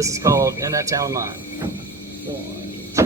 This is called In That Town of Mine. 1, 2,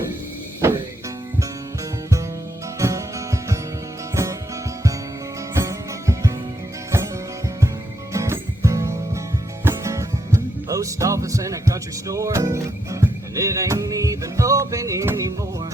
3. Post office and a country store, and it ain't even open anymore.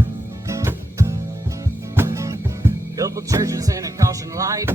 Couple churches and a caution light,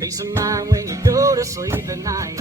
peace of mind when you go to sleep at night.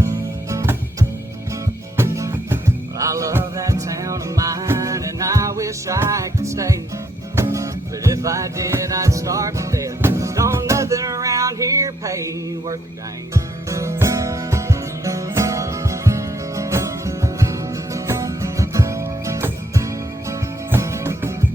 I love that town of mine, and I wish I could stay. But if I did, I'd starve to death. 'Cause don't nothing around here pay worth a dime.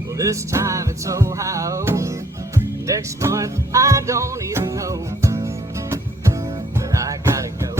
Well, this time it's Ohio. Next month I don't even know. But I gotta go.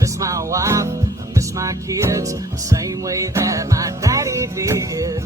Miss my wife, I miss my kids, the same way that my daddy did.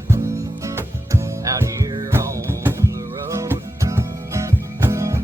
Out here on the road,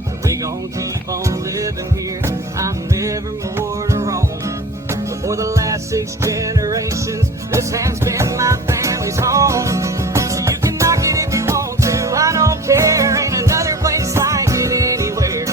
but we gon' keep on living here. I'm never more to roam. For the last 6 generations, this has been my family's home. So you can knock it if you want to, I don't care. Ain't another place like it anywhere.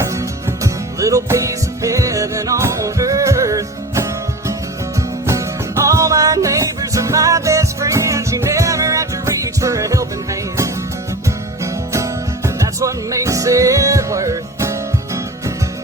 Little piece of heaven on earth. All my neighbors are my best friends. You never have to reach for a helping hand. And that's what makes it worth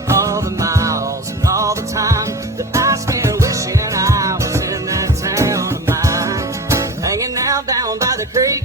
all the miles and all the time that I spent wishing I was in that town of mine. Hanging out down by the creek,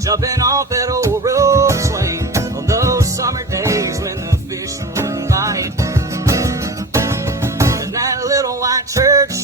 jumping off that old rope swing on those summer days when the fish wouldn't bite. In that little white church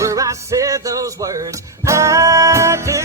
where I said those words, I do,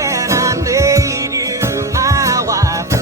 and I made you my wife.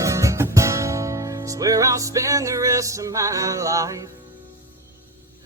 It's where I'll spend the rest of my life.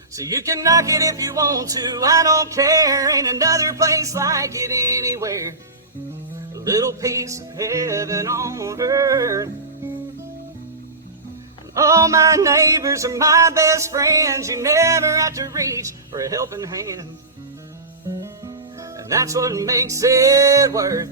So you can knock it if you want to, I don't care. Ain't another place like it anywhere. A little piece of heaven on earth. And all my neighbors are my best friends. You never have to reach for a helping hand. And that's what makes it worth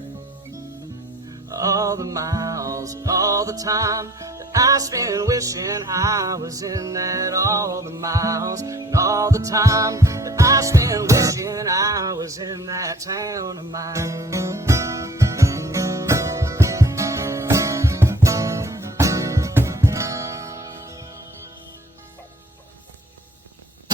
all the miles and all the time that I spent wishing I was in that. All the miles and all the time that I spent wishing I was in that town of mine.